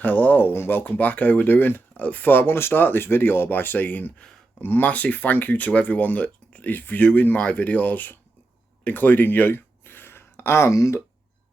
Hello and welcome back. How we doing? I want to start this video by saying a massive thank you to everyone that is viewing my videos, including you, and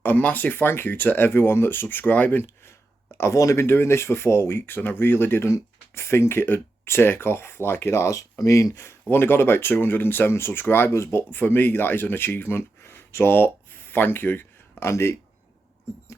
a massive thank you to everyone that's subscribing. I've only been doing this for 4 weeks and I really didn't think it would take off like it has. I mean, I've only got about 207 subscribers, but for me that is an achievement, so thank you. And it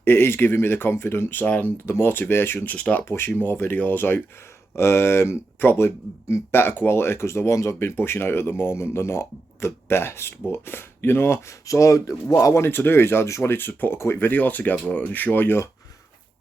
is giving me the confidence and the motivation to start pushing more videos out. Probably better quality, because the ones I've been pushing out at the moment, they're not the best, but you know. So what I wanted to do is I just wanted to put a quick video together and show you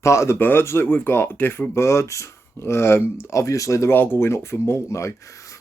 part of the birds that we've got, different birds. Obviously they're all going up for molt now,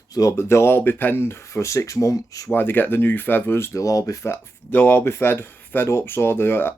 so but they'll all be penned for 6 months while they get the new feathers. They'll all be fed up, so they're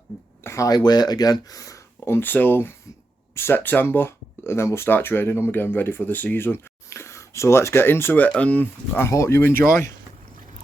high weight again until September, and then we'll start training them again, ready for the season. So let's get into it, and I hope you enjoy.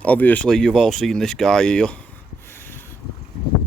Obviously you've all seen this guy here.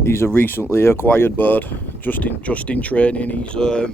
He's a recently acquired bird, just in training. He's a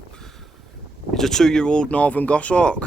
2-year-old northern goshawk.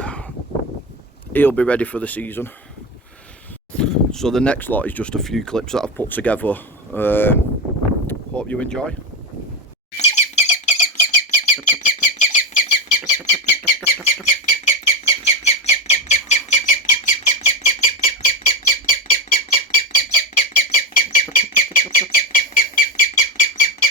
He'll be ready for the season. So the next lot is just a few clips that I've put together. Hope you enjoy.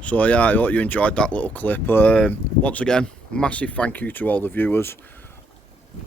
So yeah, I hope you enjoyed that little clip. Once again, massive thank you to all the viewers.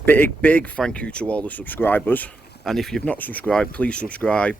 Big thank you to all the subscribers. And if you've not subscribed, please subscribe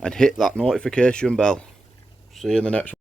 and hit that notification bell. See you in the next one.